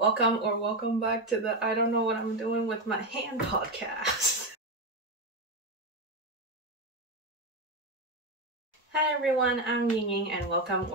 Welcome back to the I don't know what I'm doing with my hand podcast. Hi everyone, I'm Ying Ying and welcome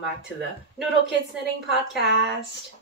back to the Noodle Kids Knitting Podcast.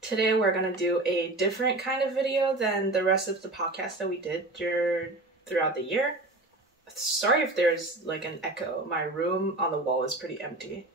Today we're gonna do a different kind of video than the rest of the podcast that we did throughout the year. Sorry if there's like an echo. My room on the wall is pretty empty.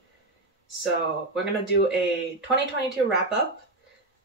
So we're gonna do a 2022 wrap up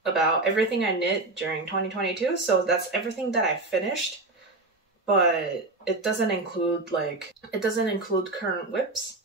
about everything I knit during 2022. So that's everything that I finished, but it doesn't include current whips,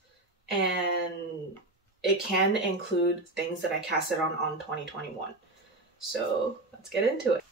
and it can include things that I casted on 2021. So let's get into it.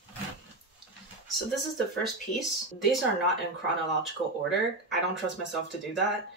So this is the first piece. These are not in chronological order. I don't trust myself to do that.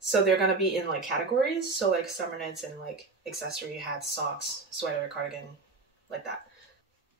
So they're gonna be in like categories. So like summer knits and like accessory, hats, socks, sweater, cardigan, like that.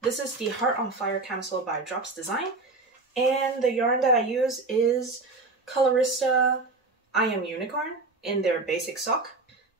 This is the Heart on Fire camisole by Drops Design, and the yarn that I use is Colorista I Am Unicorn in their basic sock.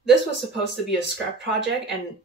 This was supposed to be a scrap project, and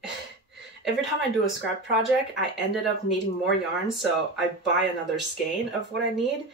every time I do a scrap project I ended up needing more yarn, so I buy another skein of what I need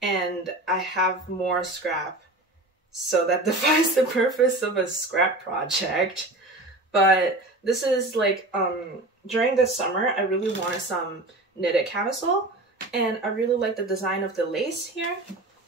and I have more scrap. So that defies the purpose of a scrap project. But this is like during the summer, I really wanted some knitted camisole, and I really like the design of the lace here.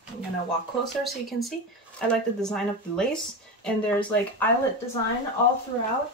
I'm gonna walk closer so you can see. I like the design of the lace, and there's like eyelet design all throughout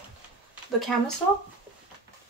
the camisole.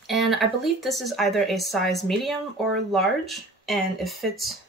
And I believe this is either a size medium or large, and it fits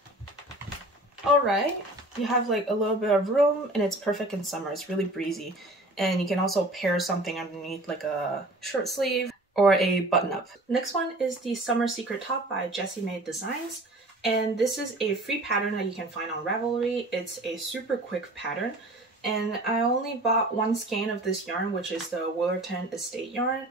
all right. You have like a little bit of room, and it's perfect in summer. It's really breezy. And you can also pair something underneath, like a short sleeve or a button-up. Next one is the Summer Secret Top by Jessie Maed Designs. And this is a free pattern that you can find on Ravelry. It's a super quick pattern. And I only bought one skein of this yarn, which is the Willerton Estate yarn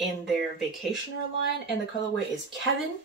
in their Vacationer line. And the colorway is Kevin.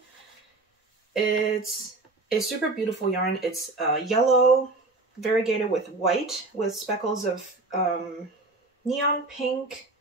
It's a super beautiful yarn. It's yellow, variegated with white, with speckles of neon pink,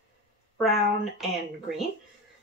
brown, and green.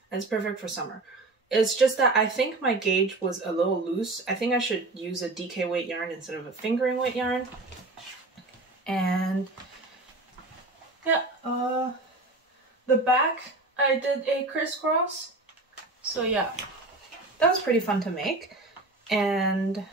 And it's perfect for summer. It's just that I think my gauge was a little loose. I think I should use a DK weight yarn instead of a fingering weight yarn. And yeah, the back I did a crisscross. So yeah, that was pretty fun to make. And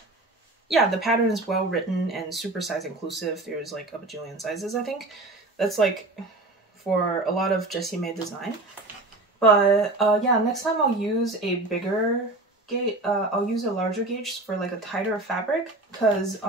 yeah, the pattern is well written and super size inclusive. There's like a bajillion sizes, I think. That's like for a lot of Jessie Maed Design. But yeah, next time I'll use a bigger gauge. I'll use a larger gauge for like a tighter fabric, because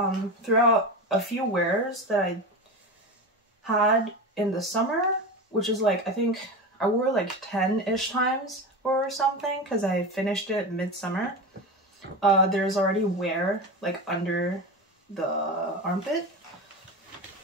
throughout a few wears that I had in the summer, which is like, I think I wore like 10-ish times or something, because I finished it midsummer. There's already wear like under the armpit.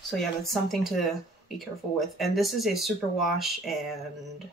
So yeah, that's something to be careful with. And this is a superwash and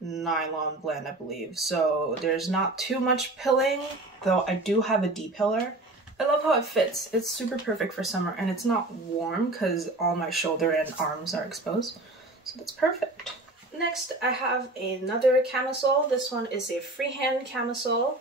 nylon blend, I believe. So there's not too much pilling, though I do have a D-pillar. I love how it fits. It's super perfect for summer, and it's not warm because all my shoulder and arms are exposed. So that's perfect. Next, I have another camisole. This one is a freehand camisole.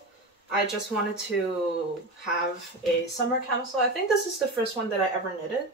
I just wanted to have a summer camisole. I think this is the first one that I ever knitted.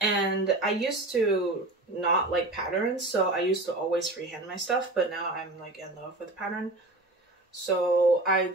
And I used to not like patterns, so I used to always freehand my stuff, but now I'm like in love with pattern. So I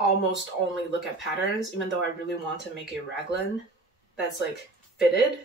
almost only look at patterns, even though I really want to make a raglan that's like fitted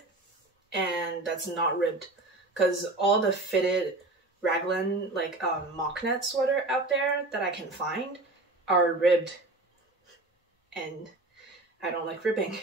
and that's not ribbed. Because all the fitted raglan, like mock net sweater out there that I can find are ribbed. And I don't like ribbing.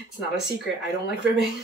It's not a secret, I don't like ribbing.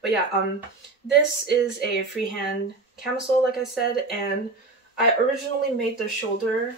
But yeah, this is a freehand camisole, like I said, and I originally made the shoulder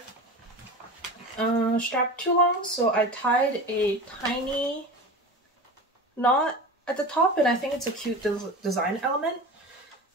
strap too long, so I tied a tiny knot at the top, and I think it's a cute design element.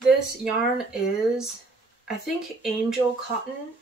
This yarn is, I think, Angel Cotton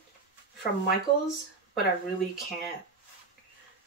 from Michael's, but I really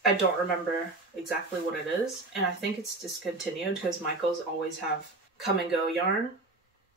I don't remember exactly what it is, and I think it's discontinued because Michael's always have come and go yarn.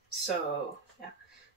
So yeah,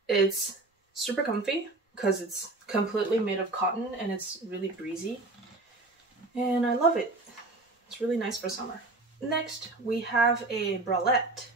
it's super comfy. because it's completely made of cotton and it's really breezy. And I love it. It's really nice for summer. Next, we have a bralette.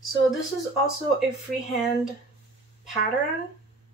So this is also a freehand pattern,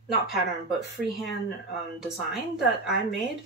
not pattern, but freehand design that I made.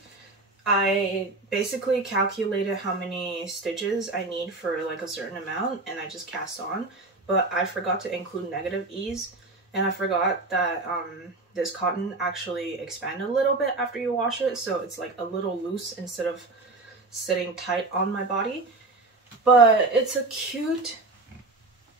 I basically calculated how many stitches I need for like a certain amount and I just cast on, but I forgot to include negative ease, and I forgot that this cotton actually expands a little bit after you wash it, so it's like a little loose instead of sitting tight on my body. But it's a cute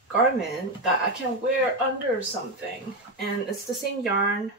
garment that I can wear under something, and it's the same yarn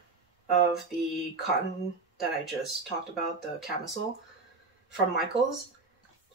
of the cotton that I just talked about, the camisole from Michael's.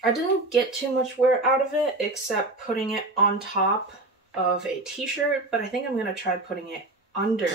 I didn't get too much wear out of it except putting it on top of a t-shirt, but I think I'm gonna try putting it under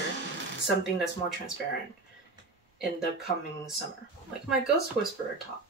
something that's more transparent in the coming summer, like my Ghost Whisperer top.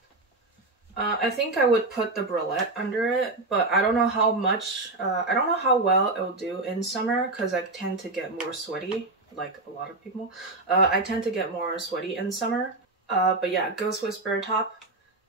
I think I would put the bralette under it, but I don't know how much, I don't know how well it will do in summer because I tend to get more sweaty, like a lot of people. I tend to get more sweaty in summer. But yeah, Ghost Whisperer top.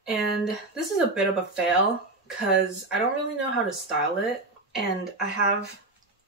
And this is a bit of a fail because I don't really know how to style it. And I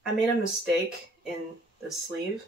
made a mistake in the sleeve.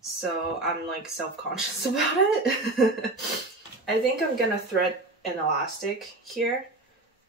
So I'm like self-conscious about it. I think I'm gonna thread an elastic here.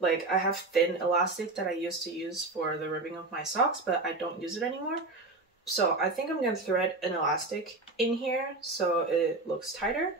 Like I have thin elastic that I used to use for the ribbing of my socks, but I don't use it anymore. So I think I'm gonna thread an elastic in here so it looks tighter.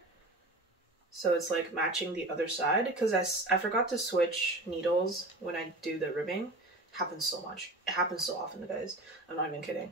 So it's like matching the other side, because I forgot to switch needles when I do the ribbing. It happens so much. It happens so often, guys. I'm not even kidding.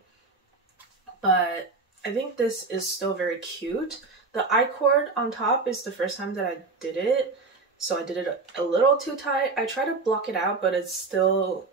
But I think this is still very cute. The I-cord on top is the first time that I did it. So I did it a little too tight. I try to block it out, but it's still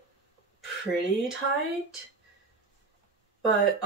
pretty tight. But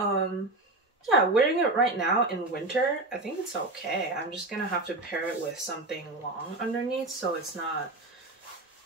yeah, wearing it right now in winter, I think it's okay. I'm just gonna have to pair it with something long underneath so it's not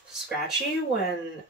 scratchy when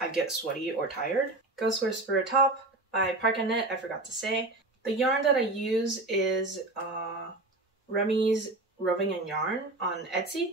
I get sweaty or tired. Ghost Whisperer top by Park & Knit, I forgot to say. The yarn that I use is Remy's Roving and Yarn on Etsy.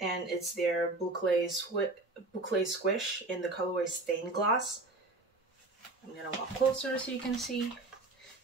And it's their boucle squish in the colorway Stained Glass. I'm gonna walk closer so you can see.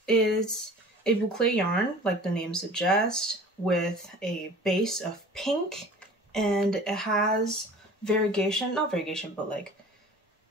Is a boucle yarn, like the name suggests, with a base of pink, and it has variegation, not variegation, but like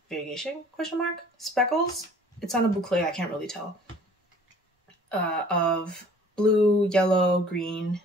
variegation, question mark, speckles. It's on a boucle, I can't really tell, of blue, yellow, green,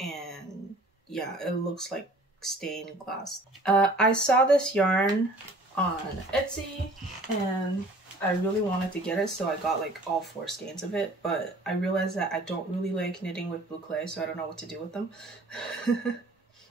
and yeah, it looks like stained glass. I saw this yarn on Etsy and I really wanted to get it, so I got like all 4 skeins of it, but I realized that I don't really like knitting with boucle, so I don't know what to do with them.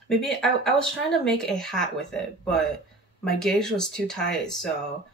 Maybe I was trying to make a hat with it, but my gauge was too tight, so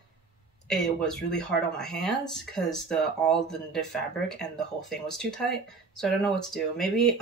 it was really hard on my hands because all the knitted fabric and the whole thing was too tight, so I don't know what to do. Maybe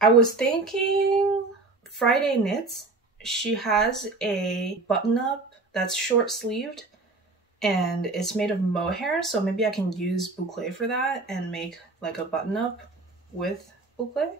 I was thinking Friday Knits, she has a button-up that's short-sleeved and it's made of mohair, so maybe I can use boucle for that and make like a button-up with boucle.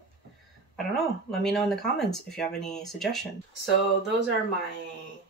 I don't know. Let me know in the comments if you have any suggestions. So those are my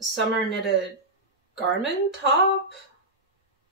summer knitted garment top,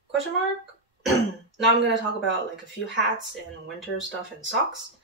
question mark. Now I'm going to talk about like a few hats and winter stuff and socks.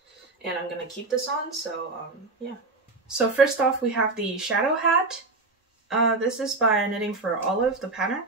And I'm going to keep this on, so yeah. So first off, we have the shadow hat. This is by Knitting for Olive, the pattern.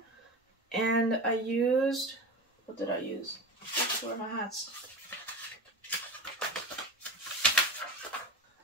And I used, what did I use? Where are my hats?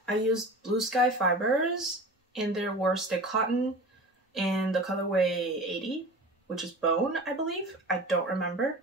I used Blue Sky Fibers in their worsted cotton in the colorway 80, which is bone, I believe. I don't remember,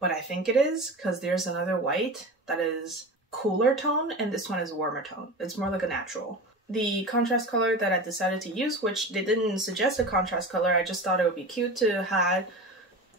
but I think it is, because there's another white that is cooler tone and this one is warmer tone. It's more like a natural. The contrast color that I decided to use, which they didn't suggest a contrast color, I just thought it would be cute to have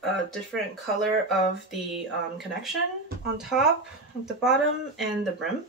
a different color of the connection on top, at the bottom, and the brim,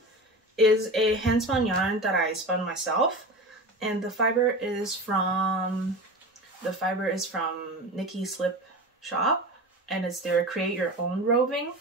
is a hand spun yarn that I spun myself, and the fiber is from Nikki Slip Shop, and it's their Create Your Own Roving.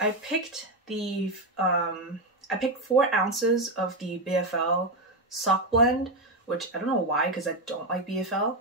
I picked the I picked 4 ounces of the BFL sock blend, which I don't know why, because I don't like BFL.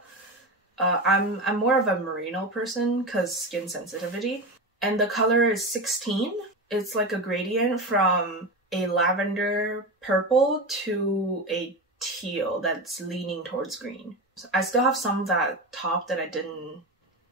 I'm more of a merino person because skin sensitivity. And the color is 16. It's like a gradient from a lavender purple to a teal that's leaning towards green. So I still have some of that top that I didn't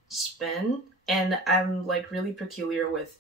spin, and I'm like really peculiar with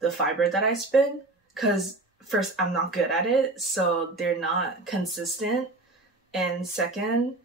the fiber that I spin because first, I'm not good at it, so they're not consistent, and second,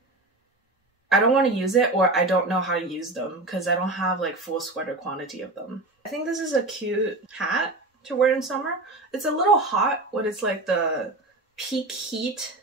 I don't want to use it, or I don't know how to use them because I don't have like full sweater quantity of them. I think this is a cute hat to wear in summer. It's a little hot when it's like the peak heat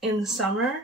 in summer,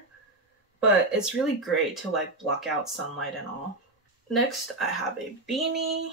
but it's really great to like block out sunlight and all. Next, I have a beanie.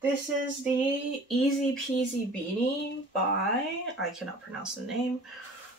This is the Easy Peasy beanie by, I cannot pronounce the name,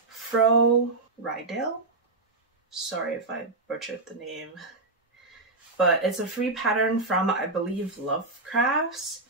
Frau Riedel. Sorry if I butchered the name. But it's a free pattern from, I believe, Love Crafts.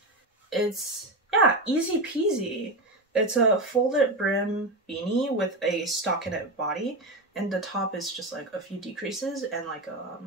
It's, yeah, easy peasy. It's a folded brim beanie with a stockinette body, and the top is just like a few decreases and like a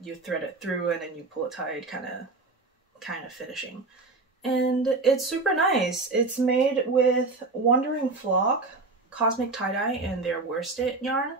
you thread it through and then you pull it tight kind of finishing. And it's super nice. It's made with Wandering Flock, Cosmic Tie-Dye, and their worsted yarn.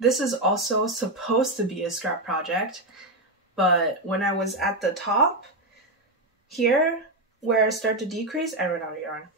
This is also supposed to be a scrap project, but when I was at the top here, where I start to decrease, I ran out of yarn.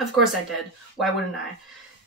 Of course I did. Why wouldn't I?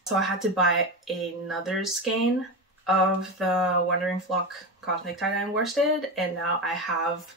So I had to buy another skein of the Wandering Flock Cosmic Tie-Dye and worsted, and now I have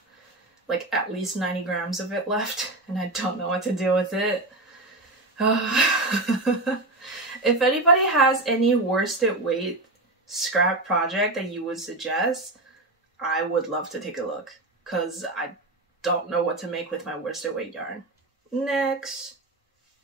like at least 90 grams of it left, and I don't know what to do with it. If anybody has any worsted weight scrap project that you would suggest, I would love to take a look, because I don't know what to make with my worsted weight yarn. Next,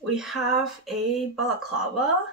we have a balaclava.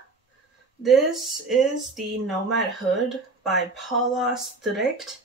This is the Nomad hood by Paula Strickt.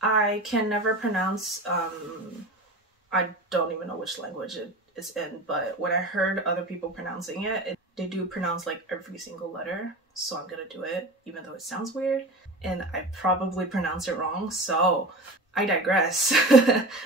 I can never pronounce, I don't even know which language it is in, but when I heard other people pronouncing it, they do pronounce like every single letter, so I'm gonna do it, even though it sounds weird, and I probably pronounce it wrong, so I digress.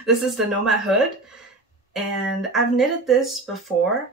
This is the Nomad hood, and I've knitted this before.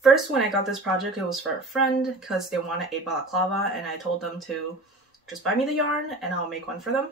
First, when I got this project, it was for a friend because they wanted a balaclava, and I told them to just buy me the yarn and I'll make one for them.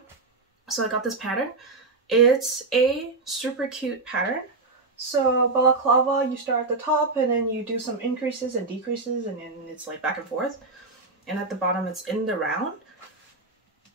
So I got this pattern. It's a super cute pattern. So balaclava, you start at the top and then you do some increases and decreases, and then it's like back and forth. And at the bottom, it's in the round.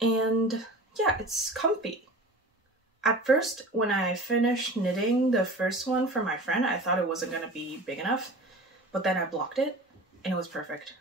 And yeah, it's comfy. At first, when I finished knitting the first one for my friend, I thought it wasn't gonna be big enough, but then I blocked it and it was perfect.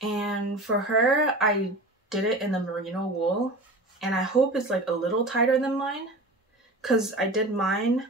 And for her, I did it in the merino wool, and I hope it's like a little tighter than mine, because I did mine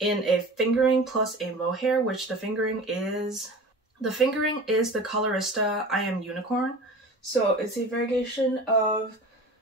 in a fingering plus a mohair, which the fingering is the Colorista I Am Unicorn. So it's a variegation of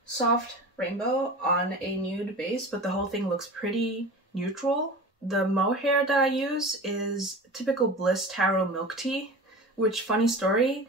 soft rainbow on a nude base, but the whole thing looks pretty neutral. The mohair that I use is typical Bliss Taro milk tea, which, funny story,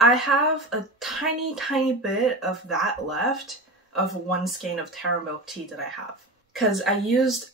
I have a tiny bit of that left of one skein of taro milk tea that I have, because I used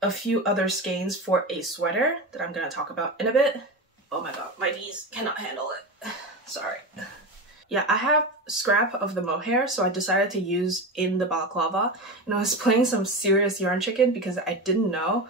a few other skeins for a sweater that I'm gonna talk about in a bit. Oh my god, my knees cannot handle it. Sorry. Yeah, I have scrap of the mohair, so I decided to use in the balaclava, and I was playing some serious yarn chicken because I didn't know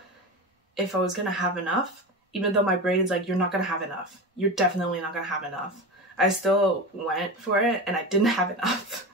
if I was gonna have enough, even though my brain is like, you're not gonna have enough. You're definitely not gonna have enough. I still went for it and I didn't have enough,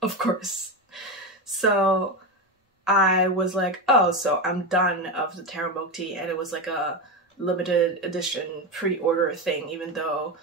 of course. So I was like, oh, so I'm done of the taro milk tea, and it was like a limited edition pre-order thing, even though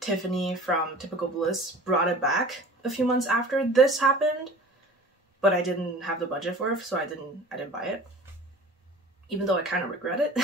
Tiffany from Typical Bliss brought it back a few months after this happened, but I didn't have the budget for it, so I didn't buy it. Even though I kind of regret it,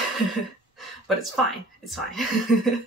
but it's fine, it's fine.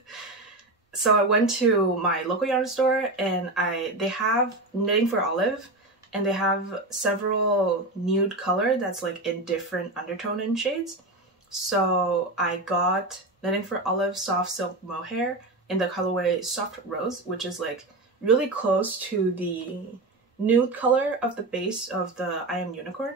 So I went to my local yarn store, and they have Knitting for Olive, and they have several nude color that's like in different undertone and shades. So I got Knitting for Olive Soft Silk Mohair in the colorway Soft Rose, which is like really close to the nude color of the base of the I Am Unicorn.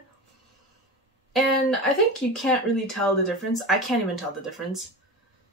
And I think you can't really tell the difference. I can't even tell the difference.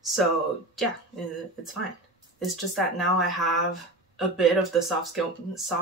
So yeah, it's fine. It's just that now I have a bit of the soft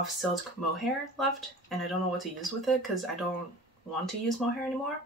silk mohair left, and I don't know what to use with it because I don't want to use mohair anymore.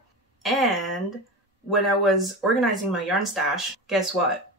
And when I was organizing my yarn stash, guess what?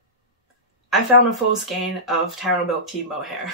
I found a full skein of taro milk tea mohair.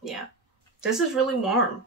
Yeah. This is really warm.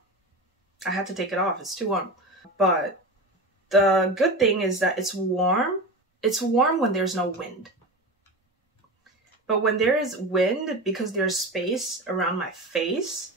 I had to take it off. It's too warm. But the good thing is that it's warm. It's warm when there's no wind. But when there is wind, because there's space around my face,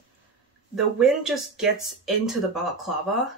the wind just gets into the balaclava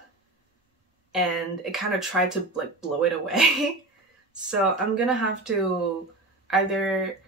and it kind of tried to like blow it away. So I'm gonna have to either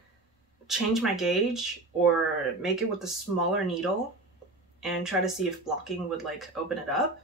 change my gauge or make it with a smaller needle and try to see if blocking would like open it up.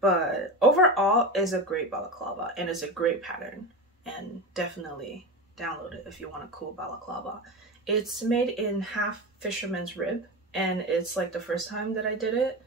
But overall is a great balaclava and it's a great pattern, and definitely download it if you want a cool balaclava. It's made in half fisherman's rib, and it's like the first time that I did it,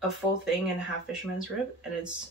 a full thing in half fisherman's rib, and it's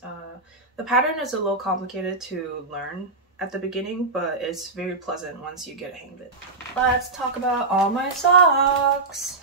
the pattern is a little complicated to learn at the beginning, but it's very pleasant once you get a hang of it. Let's talk about all my socks.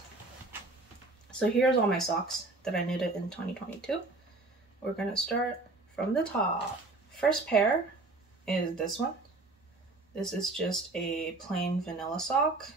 So here's all my socks that I knitted in 2022. We're gonna start from the top. First pair is this one. This is just a plain vanilla sock.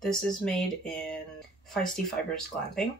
This is made in Feisty Fibers Glamping.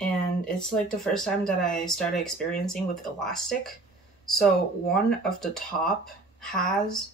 And it's like the first time that I started experiencing with elastic. So one of the top has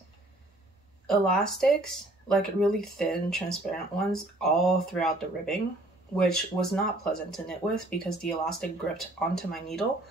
elastics, like really thin, transparent ones, all throughout the ribbing, which was not pleasant to knit with because the elastic gripped onto my needle.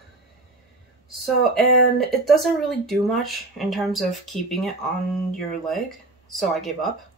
So, and it doesn't really do much in terms of keeping it on your leg, so I gave up.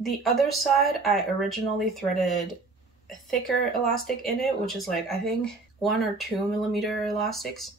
The other side, I originally threaded a thicker elastic in it, which is like, I think 1 or 2 millimeter elastics.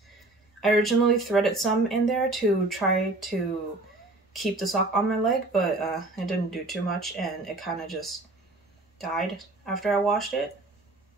I originally threaded some in there to try to keep the sock on my leg, but it didn't do too much and it kind of just died after I washed it.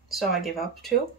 So I gave up too.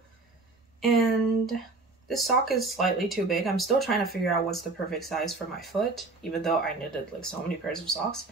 And this sock is slightly too big. I'm still trying to figure out what's the perfect size for my foot, even though I knitted like so many pairs of socks.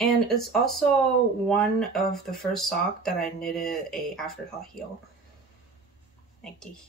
And it's also one of the first sock that I knitted a afterthought heel. Like this.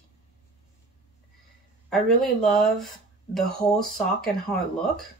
I really love the whole sock and how it looks.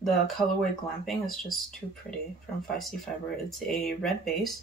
The colorway Glamping is just too pretty from Feisty Fiber. It's a red base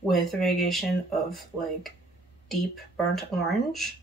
with variegation of like deep burnt orange,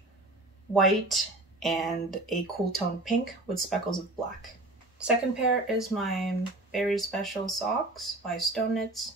white, and a cool tone pink with speckles of black. Second pair is my Berry Special socks by Stone Knits.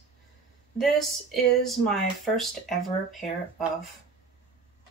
This is my first ever pair of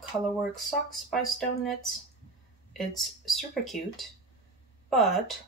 colorwork socks by Stone Knits. It's super cute, but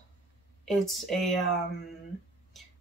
it's a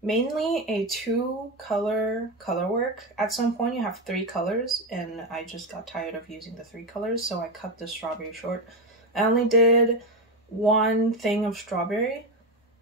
mainly a 2-color colorwork. At some point you have 3 colors, and I just got tired of using the 3 colors, so I cut the strawberry short. I only did 1 thing of strawberry,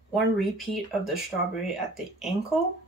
1 repeat of the strawberry at the ankle,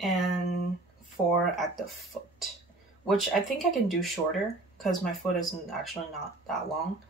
and 4 at the foot, which I think I can do shorter because my foot isn't actually not that long.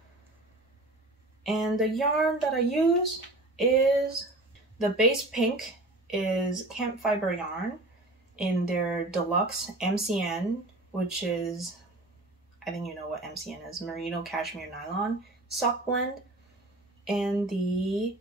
And the yarn that I used is the base pink is Camp Fiber yarn in their deluxe MCN, which is, I think you know what MCN is, Merino Cashmere Nylon sock blend. And the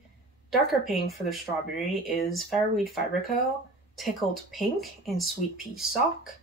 darker pink for the strawberry is Fairweed Fiber Co. Tickled Pink in Sweet Pea Sock.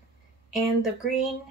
And the green,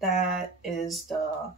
that is the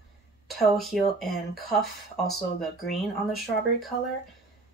toe, heel, and cuff, also the green on the strawberry color,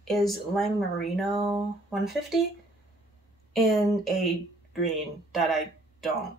is Lang Merino 150 in a green that I don't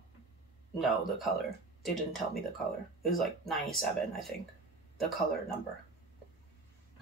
know the color. They didn't tell me the color. It was like 97, I think, the color number.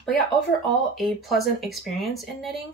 But yeah, overall a pleasant experience in knitting.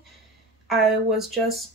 I was just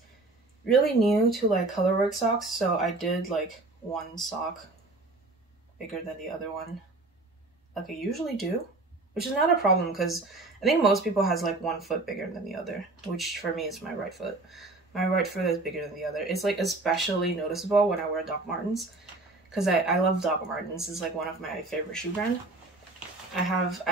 really new to like colorwork socks, so I did like one sock bigger than the other one, like I usually do, which is not a problem because I think most people has like one foot bigger than the other, which for me is my right foot. My right foot is bigger than the other. It's like especially noticeable when I wear Doc Martens, because I love Doc Martens. It's like one of my favorite shoe brand.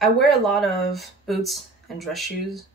I wear a lot of boots and dress shoes,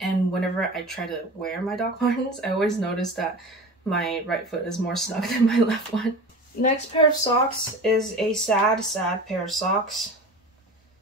and whenever I try to wear my Doc Martens, I always notice that my right foot is more snug than my left one. Next pair of socks is a sad pair of socks.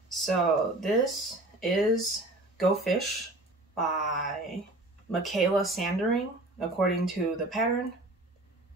So this is Go Fish by Michaela Sandering, according to the pattern.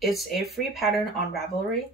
It's a free pattern on Ravelry,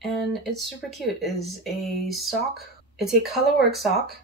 and it's super cute. It is a sock. It's a colorwork sock,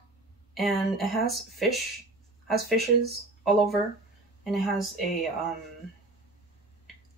and it has fishes all over, and it has a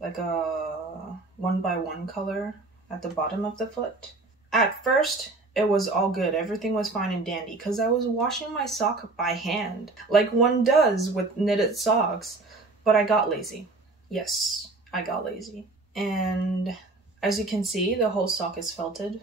like a 1x1 color at the bottom of the foot. At first, it was all good. Everything was fine and dandy because I was washing my sock by hand, like one does with knitted socks, but I got lazy. Yes, I got lazy. And as you can see, the whole sock is felted.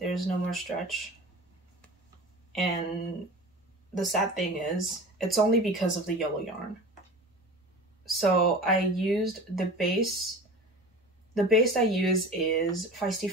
There's no more stretch. And the sad thing is, it's only because of the yellow yarn. So I used the base. The base I use is Feisty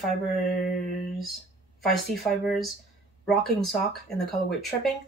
Fibers Rocking Sock in the colorway Tripping.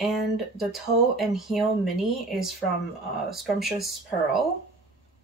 And the toe and heel mini is from Scrumptious Pearl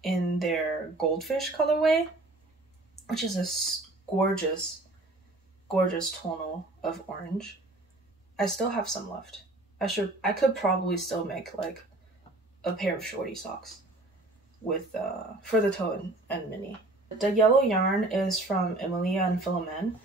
in their Goldfish colorway, which is a gorgeous tonal of orange. I still have some left. I could probably still make like a pair of shorty socks with for the toe and mini. The yellow yarn is from Emilia and Philomene,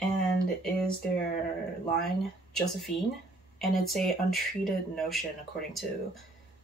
and is their line Josephine, and it's a untreated notion according to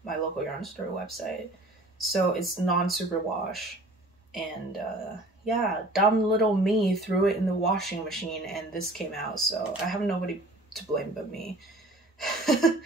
my local yarn store website. So it's non-superwash, and yeah, dumb little me threw it in the washing machine and this came out, so I have nobody to blame but me. It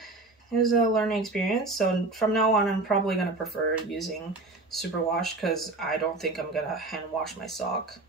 was a learning experience, so from now on I'm probably going to prefer using superwash because I don't think I'm going to hand wash my sock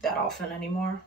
that often anymore,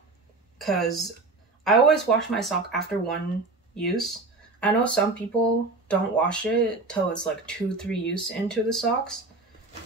because I always wash my sock after one use. I know some people don't wash it till it's like 2-3 use into the socks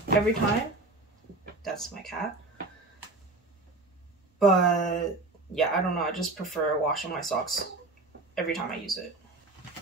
every time. That's my cat. But yeah, I don't know, I just prefer washing my socks every time I use it.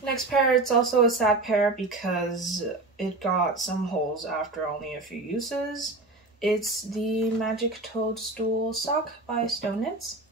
Next pair, it's also a sad pair because it got some holes after only a few uses. It's the Magic Toadstool sock by Stone Knits.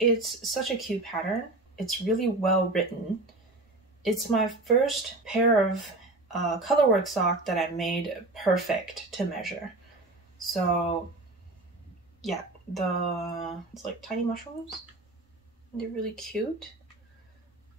It's such a cute pattern. It's really well written. It's my first pair of colorwork sock that I made perfect to measure. So yeah, it's like tiny mushrooms. They're really cute.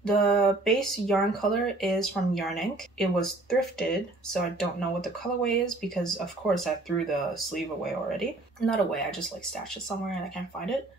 The base yarn color is from Yarn Ink. It was thrifted, so I don't know what the colorway is because of course I threw the sleeve away already. Not away, I just like stashed it somewhere and I can't find it.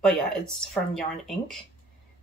But yeah, it's from Yarn Ink.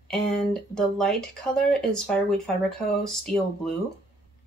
And the light color is Fireweed Fiber Co. Steel Blue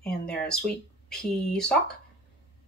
and their Sweet Pea sock.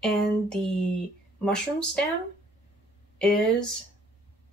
And the mushroom stem is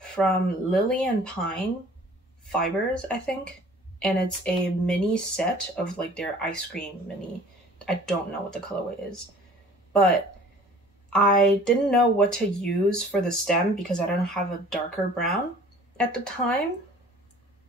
from Lily and Pine Fibers, I think. And it's a mini set of like their ice cream mini. I don't know what the colorway is, but I didn't know what to use for the stem because I don't have a darker brown at the time.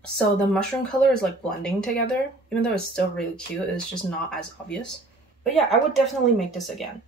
So the mushroom color is like blending together, even though it's still really cute, it's just not as obvious. But yeah, I would definitely make this again.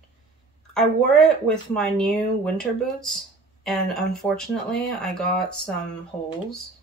I wore it with my new winter boots, and unfortunately I got some holes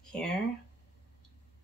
here.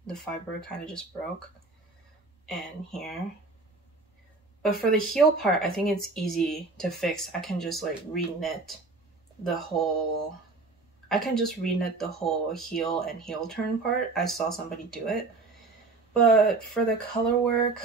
The fiber kind of just broke, and here. But for the heel part, I think it's easy to fix. I can just like re-knit the whole heel and heel turn part. I saw somebody do it. But for the color work,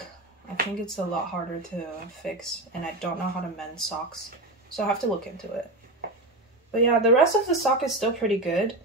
I think it's a lot harder to fix, and I don't know how to mend socks, so I have to look into it. But yeah, the rest of the sock is still pretty good,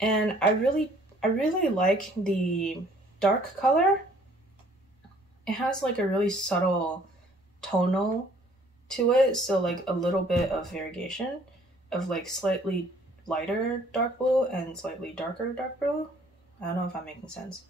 and I really I really like the dark color. It has like a really subtle tonal to it, so like a little bit of variegation of like slightly lighter dark blue and slightly darker dark blue. I don't know if I'm making sense.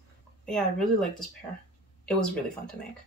But yeah, I really like this pair. It was really fun to make.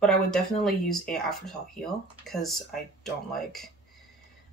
But I would definitely use a afterthought heel because I don't like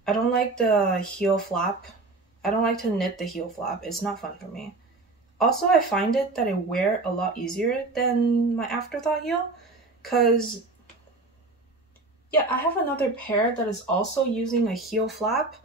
the heel flap. I don't like to knit the heel flap. It's not fun for me. Also, I find it that I wear a lot easier than my afterthought heel because yeah, I have another pair that is also using a heel flap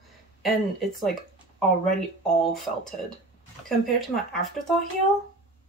and it's like already all felted. Compared to my afterthought heel,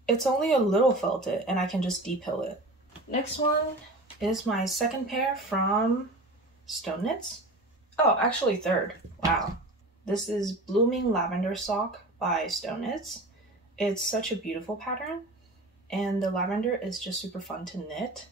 it's only a little felted and I can just depill it. Next one is my second pair from Stone Knits. Oh, actually third. Wow. This is Blooming Lavender Sock by Stone Knits. It's such a beautiful pattern and the lavender is just super fun to knit.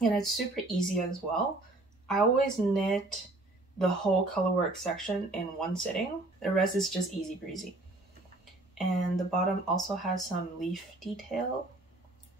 And it's super easy as well. I always knit the whole colorwork section in one sitting. The rest is just easy breezy. And the bottom also has some leaf detail.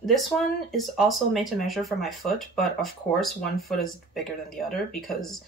This one is also made to measure for my foot, but of course one foot is bigger than the other because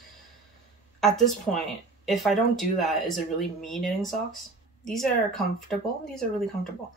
at this point, if I don't do that, is it really me knitting socks? These are comfortable. These are really comfortable.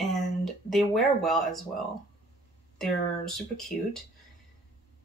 And they wear well as well. They're super cute.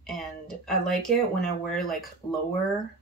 And I like it when I wear like lower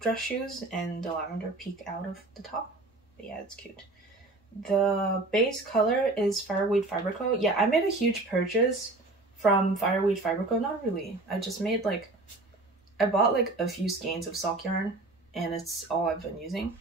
dress shoes and the lavender peek out of the top. But yeah, it's cute. The base color is Fireweed Fiber Co. Yeah, I made a huge purchase from Fireweed Fiber Co. Not really. I bought like a few skeins of sock yarn and it's all I've been using.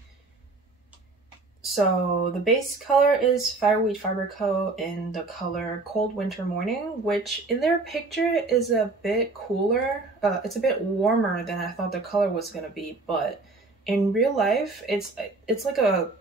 So the base color is Fireweed Fiber Co. in the color Cold Winter Morning, which in their picture is a bit cooler. It's a bit warmer than I thought the color was gonna be, but in real life, it's like a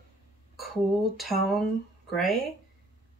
cool tone gray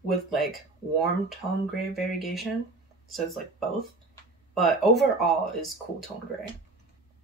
with like warm tone gray variegation. So it's like both, but overall is cool tone gray.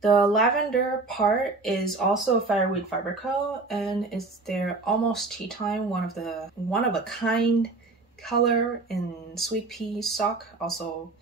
The lavender part is also Fireweed Fiber Co. and it's their Almost Tea Time, one of a kind color in Sweet Pea Sock. Also,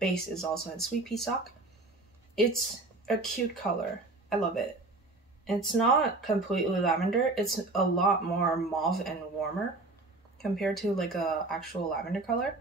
base is also in Sweet Pea Sock. It's a cute color. I love it. It's not completely lavender. It's a lot more mauve and warmer compared to like a actual lavender color.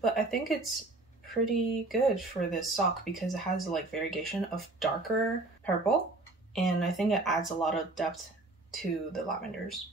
But I think it's pretty good for this sock because it has like variegation of darker purple and I think it adds a lot of depth to the lavenders.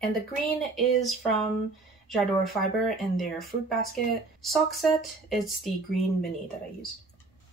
And the green is from J'adore Fiber in their Fruit Basket sock set. It's the green beanie that I used.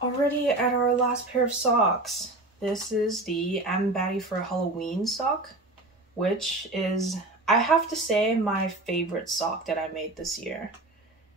Already at our last pair of socks. This is the I'm Batty for Halloween sock, which is, I have to say, my favorite sock that I made this year.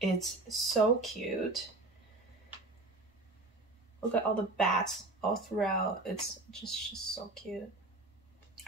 It's so cute. Look at all the bats all throughout. It's just so cute.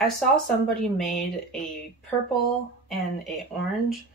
I saw somebody made a purple and a orange,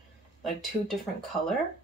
like two different color.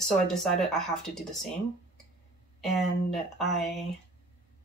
So I decided I have to do the same. And I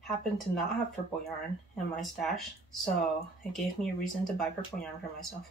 happen to not have purple yarn in my stash, so it gave me a reason to buy purple yarn for myself.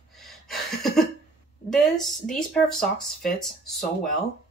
These pair of socks fits so well.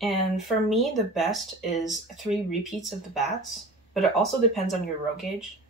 And for me, the best is 3 repeats of the bats, but it also depends on your row gauge.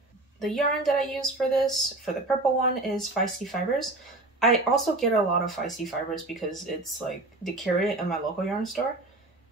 The yarn that I use for this, for the purple one, is Feisty Fibers. I also get a lot of Feisty Fibers because it's like, they carry it in my local yarn store.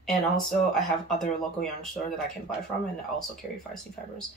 And also I have other local yarn store that I can buy from and I also carry Feisty Fibers.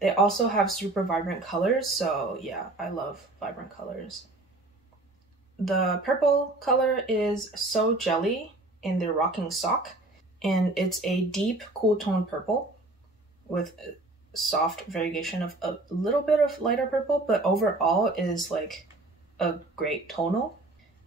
They also have super vibrant colors, so yeah, I love vibrant colors. The purple color is So Jelly in the Rocking Sock, and it's a deep cool tone purple with a soft variegation of a little bit of lighter purple, but overall is like a great tonal.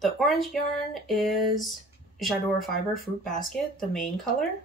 The orange yarn is J'adore Fiber Fruit Basket, the main color.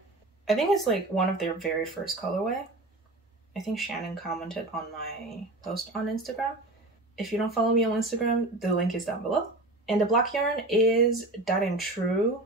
I think it's like one of their very first colorway. I think Shannon commented on my post on Instagram. If you don't follow me on Instagram, the link is down below. And the black yarn is That and True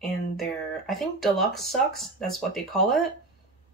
in their, I think, deluxe socks. That's what they call it,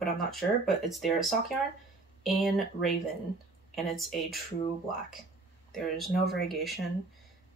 but I'm not sure. But it's their sock yarn in Raven, and it's a true black. There is no variegation.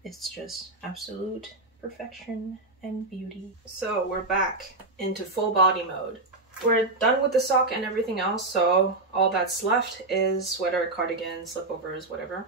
It's just absolute perfection and beauty. So we're back into full body mode. We're done with the sock and everything else, so all that's left is sweater, cardigan, slipovers, whatever,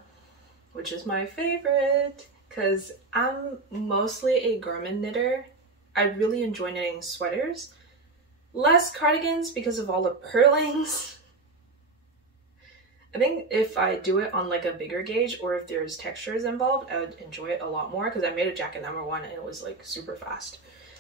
which is my favorite because I'm mostly a garment knitter. I really enjoy knitting sweaters. Less cardigans because of all the purlings. I think if I do it on like a bigger gauge or if there's textures involved, I would enjoy it a lot more because I made a jacket number 1 and it was like super fast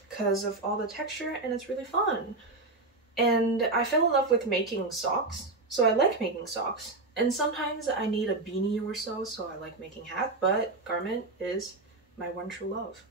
because of all the texture and it's really fun. And I fell in love with making socks, so I like making socks. And sometimes I need a beanie or so I like making hats, but garment is my one true love.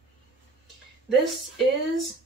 This is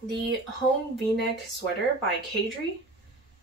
the home v-neck sweater by Cadre.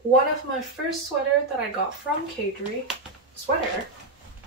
One of my first sweater that I got from Cadre,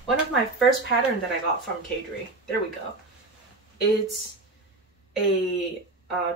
one of my first pattern that I got from Cadre, there we go. It's a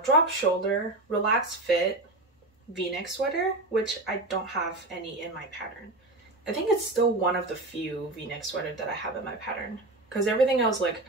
drop shoulder, relaxed fit v-neck sweater, which I don't have any in my pattern. I think it's still one of the few v-neck sweaters that I have in my pattern because everything else like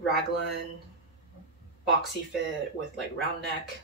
raglan, boxy fit with like round neck.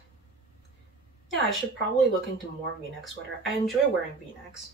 Yeah, I should probably look into more v-neck sweater. I enjoy wearing v-necks.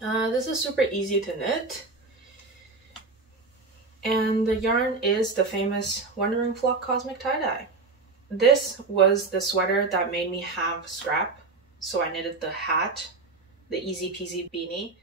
This is super easy to knit. And the yarn is the famous Wandering Flock Cosmic Tie-Dye. This was the sweater that made me have scrap. So I knitted the hat, the easy peasy beanie,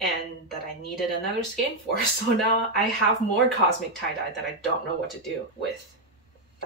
and that I needed another skein for. So now I have more cosmic tie-dye that I don't know what to do with.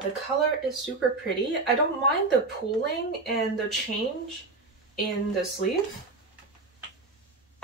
The color is super pretty. I don't mind the pooling and the change in the sleeve.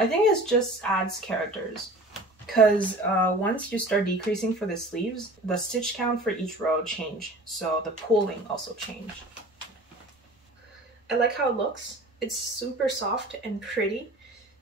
I think it just adds characters because once you start decreasing for the sleeves, the stitch count for each row change. So the pooling also changed. I like how it looks. It's super soft and pretty.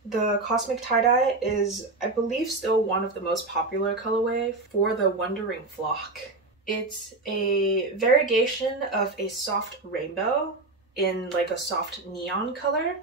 The cosmic tie-dye is, I believe, still one of the most popular colorway for the Wandering Flock. It's a variegation of a soft rainbow in like a soft neon color.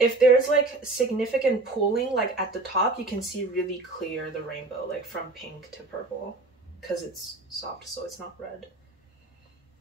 If there's like significant pooling like at the top, you can see really clear the rainbow, like from pink to purple, because it's soft, so it's not red.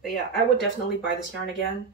But yeah, I would definitely buy this yarn again.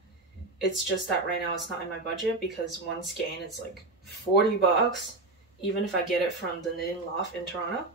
It's just that right now it's not in my budget because one skein is like 40 bucks, even if I get it from the Knitting Loft in Toronto.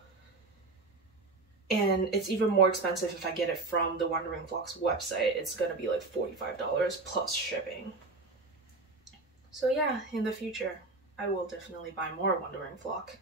And it's even more expensive if I get it from the Wandering Flock's website. It's gonna be like $45 plus shipping. So yeah, in the future, I will definitely buy more Wandering Flock.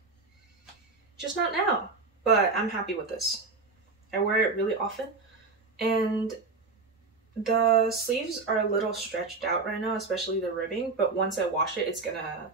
Just not now, but I'm happy with this. I wear it really often, and the sleeves are a little stretched out right now, especially the ribbing, but once I wash it, it's gonna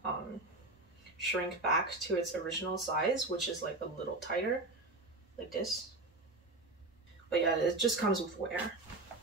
shrink back to its original size, which is like a little tighter. Like this. But yeah, it just comes with wear.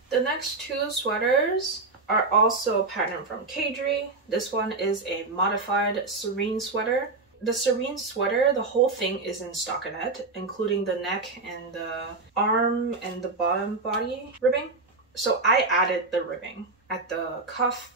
The next two sweaters are also patterned from Cadre. This one is a modified Serene sweater. The Serene sweater, the whole thing is in stockinette, including the neck and the arm and the bottom body ribbing. So I added the ribbing at the cuff,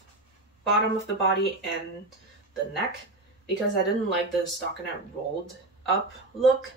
bottom of the body, and the neck because I didn't like the stockinette rolled up look,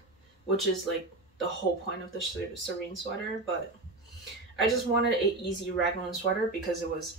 which is like the whole point of the Serene sweater. But I just wanted an easy raglan sweater because it was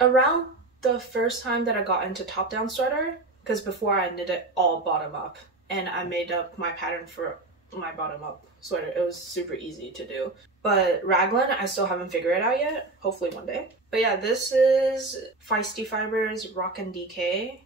around the first time that I got into top down sweater, because before I knit it all bottom up and I made up my pattern for my bottom up sweater. It was super easy to do. But raglan, I still haven't figured it out yet. Hopefully one day. But yeah, this is Feisty Fibers Rock and DK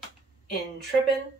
in Trippin'.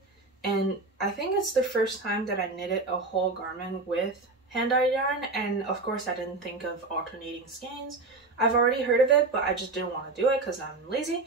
And I think it's the first time that I knitted a whole garment with hand-dyed yarn, and of course I didn't think of alternating skeins. I've already heard of it, but I just didn't want to do it because I'm lazy.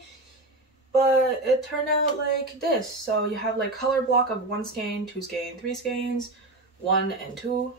But it turned out like this. So you have like color block of 1 skein, 2 skein, 3 skeins, 1 and 2,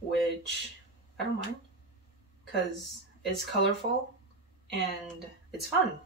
which I don't mind because it's colorful and it's fun.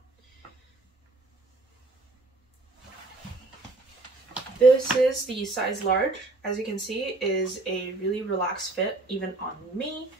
This is the size large. As you can see, is a really relaxed fit even on me,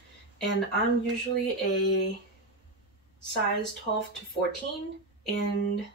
and I'm usually a size 12 to 14 in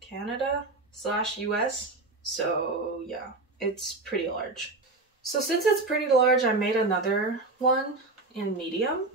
Canada/US, so yeah, it's pretty large. So since it's pretty large, I made another one in medium.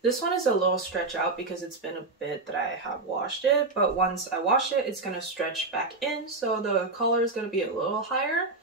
This one is a little stretch out because it's been a bit that I have washed it, but once I wash it, it's gonna stretch back in, so the color is gonna be a little higher.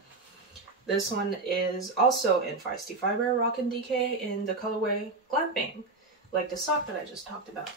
This one is also in Feisty Fiber, Rock and DK in the colorway Glamping, like the sock that I just talked about.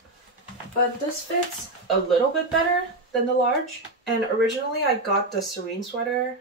But this fits a little bit better than the large, and originally I got the Serene sweater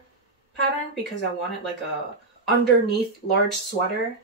pattern because I wanted like a underneath large sweater.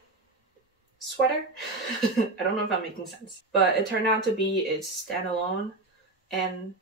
I don't know if I'm making sense, but it turned out to be its standalone, and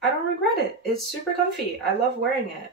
I don't regret it. It's super comfy. I love wearing it,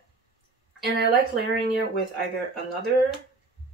and I like layering it with either another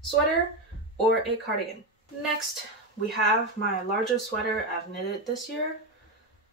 sweater or a cardigan. Next, we have my larger sweater I've knitted this year.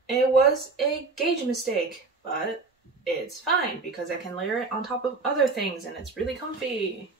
It was a gauge mistake, but it's fine because I can layer it on top of other things and it's really comfy.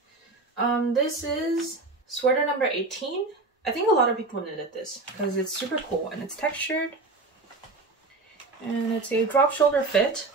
This is sweater number 18. I think a lot of people knitted this because it's super cool and it's textured. And it's a drop shoulder fit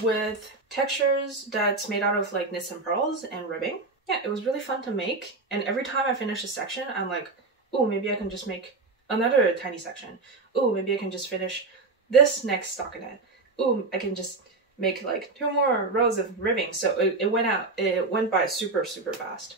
with textures that's made out of like knits and pearls and ribbing. Yeah, it was really fun to make. And every time I finish a section, I'm like, oh, maybe I can just make another tiny section. Oh, maybe I can just finish this next stockinette. Oh, I can just make like 2 more rows of ribbing. So it went by super, super fast.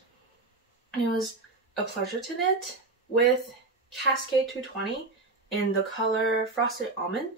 And it was a pleasure to knit with Cascade 220 in the color Frosted Almond,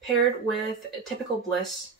paired with Typical Bliss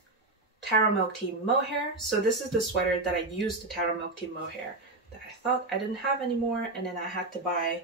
Taro Milk Tea Mohair. So this is the sweater that I used the Taro Milk Tea Mohair that I thought I didn't have anymore, and then I had to buy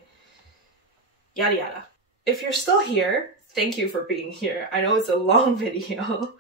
yada yada. If you're still here, thank you for being here. I know it's a long video,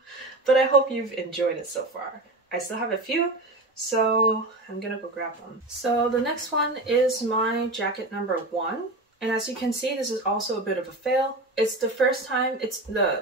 but I hope you've enjoyed it so far. I still have a few, so I'm gonna go grab them. So the next one is my jacket number 1. And as you can see, this is also a bit of a fail. It's the first time,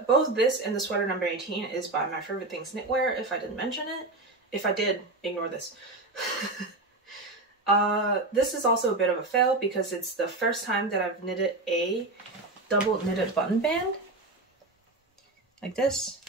both this and the sweater number 18 is by My Favorite Things Knitwear, if I didn't mention it. If I did, ignore this. This is also a bit of a fail because it's the first time that I've knitted a double knitted button band. Like this.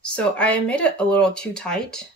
So I made it a little too tight,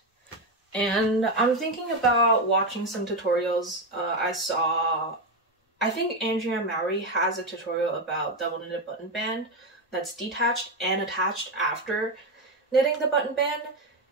and I'm thinking about watching some tutorials. I think Andrea Mowry has a tutorial about double knitted button band that's detached and attached after knitting the button band,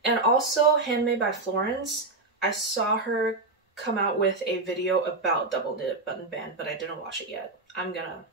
and also Handmade by Florence. I saw her come out with a video about double knitted button band, but I didn't watch it yet. I'm gonna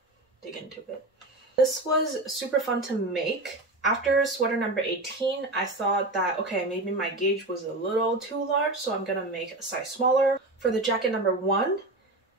dig into it. This was super fun to make. After sweater number 18, I thought that, okay, maybe my gauge was a little too large, so I'm gonna make a size smaller for the jacket number 1.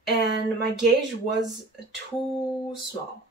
And my gauge was too small.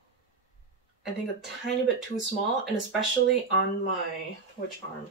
I think a tiny bit too small, and especially on my, which arm?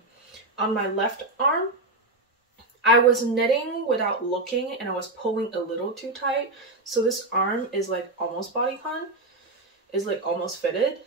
On my left arm, I was knitting without looking and I was pulling a little too tight. So this arm is like almost bodycon, is like almost fitted,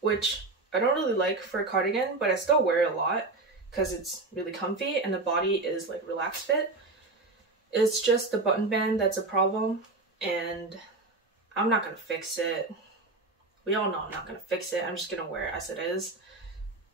which I don't really like for a cardigan, but I still wear it a lot because it's really comfy and the body is like relaxed fit. It's just the button band that's a problem, and I'm not gonna fix it. We all know I'm not gonna fix it. I'm just gonna wear it as it is.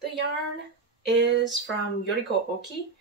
The yarn is from Yoriko Oki,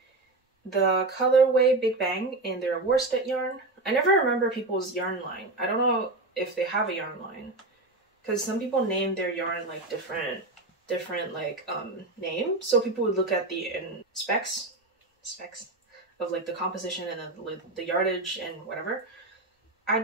the colorway Big Bang in their worsted yarn. I never remember people's yarn line. I don't know if they have a yarn line, because some people name their yarn like different like name, so people would look at the specs of like the composition and the yardage and whatever. I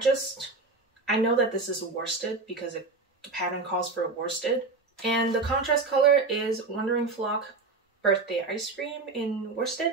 know that this is worsted because the pattern calls for worsted, and the contrast color is Wandering Flock Birthday Ice Cream in worsted.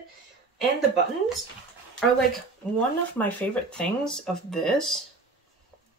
And the buttons are like one of my favorite things of this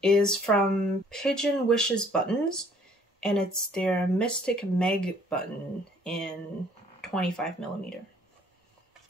is from Pigeon Wishes Buttons, and it's their Mystic Meg button in 25mm.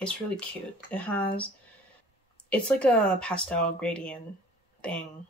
It's really cute. It's like a pastel gradient thing.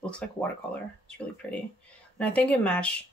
Looks like watercolor. It's really pretty. And I think it matched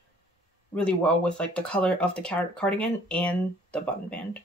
really well with like the color of the cardigan and the button band.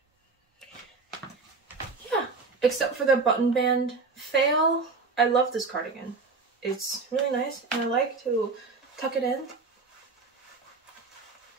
Yeah, except for the button band fail, I love this cardigan. It's really nice and I like to tuck it in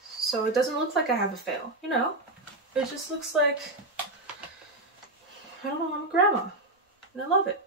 so it doesn't look like I have a fail, you know? It just looks like, I don't know, I'm a grandma. and I love it.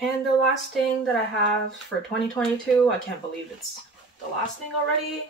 And the last thing that I have for 2022, I can't believe it's the last thing already.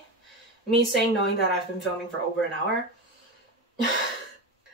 Me saying knowing that I've been filming for over an hour.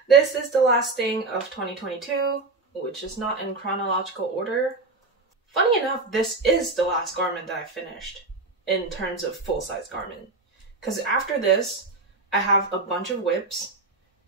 This is the last thing of 2022, which is not in chronological order. Funny enough, this is the last garment that I finished in terms of full-size garment. Because after this, I have a bunch of whips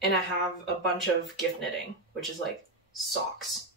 and I have a bunch of gift knitting, which is like socks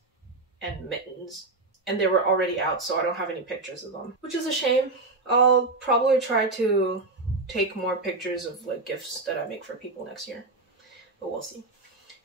and mittens. And they were already out, so I don't have any pictures of them, which is a shame. I'll probably try to take more pictures of like gifts that I make for people next year, but we'll see.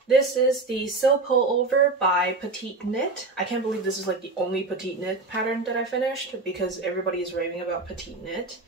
This is the Silk Pullover by Petite Knit. I can't believe this is like the only Petite Knit pattern that I finished because everybody is raving about Petite Knit.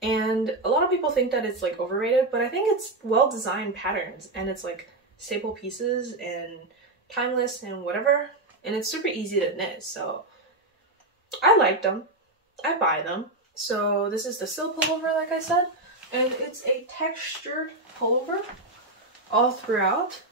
And a lot of people think that it's like overrated, but I think it's well-designed patterns and it's like staple pieces and timeless and whatever. And it's super easy to knit, so I like them. I buy them. So this is the Silk Pullover, like I said, and it's a textured pullover all throughout.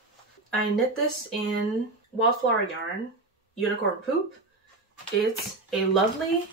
I knit this in Wildflower yarn, Unicorn Poop. It's a lovely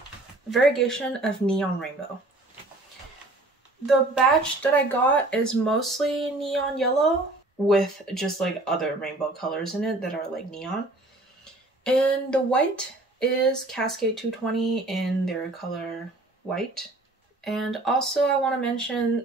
variegation of neon rainbow. The batch that I got is mostly neon yellow with just like other rainbow colors in it that are like neon. And the white is Cascade 220 in their color white. And also I want to mention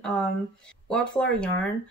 Wildflower yarn.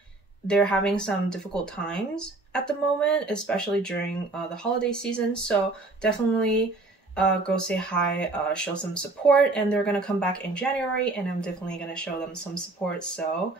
They're having some difficult times at the moment, especially during the holiday season, so definitely go say hi, show some support, and they're gonna come back in January and I'm definitely gonna show them some support. So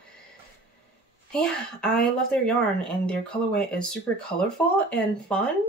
yeah, I love their yarn and their colorway is super colorful and fun.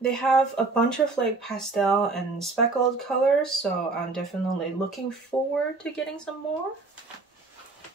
They have a bunch of like pastel and speckled colors, so I'm definitely looking forward to getting some more.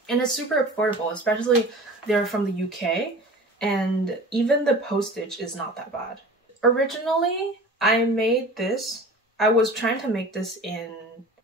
And it's super affordable, especially they're from the UK. And even the postage is not that bad. Originally, I made this. I was trying to make this in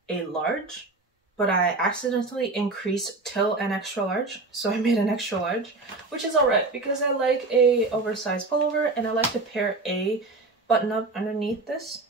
a large, but I accidentally increased till an extra large. So I made an extra large, which is alright because I like a oversized pullover and I like to pair a button up underneath this.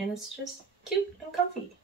And it's just cute and comfy.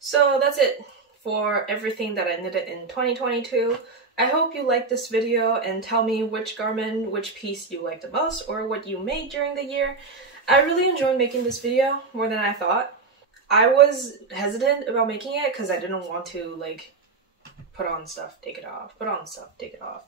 So that's it for everything that I knitted in 2022. I hope you liked this video and tell me which garment, which piece you liked the most or what you made during the year. I really enjoyed making this video more than I thought. I was hesitant about making it because I didn't want to like put on stuff, take it off, put on stuff, take it off.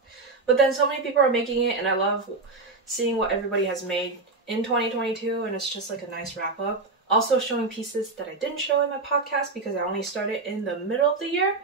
But then so many people are making it and I love seeing what everybody has made in 2022 and it's just like a nice wrap up. Also showing pieces that I didn't show in my podcast because I only started in the middle of the year,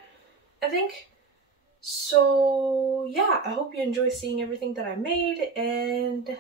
I think. So yeah, I hope you enjoy seeing everything that I made and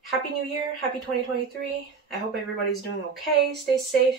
Happy New Year, Happy 2023. I hope everybody's doing okay, stay safe.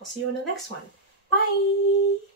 I'll see you in the next one. Bye!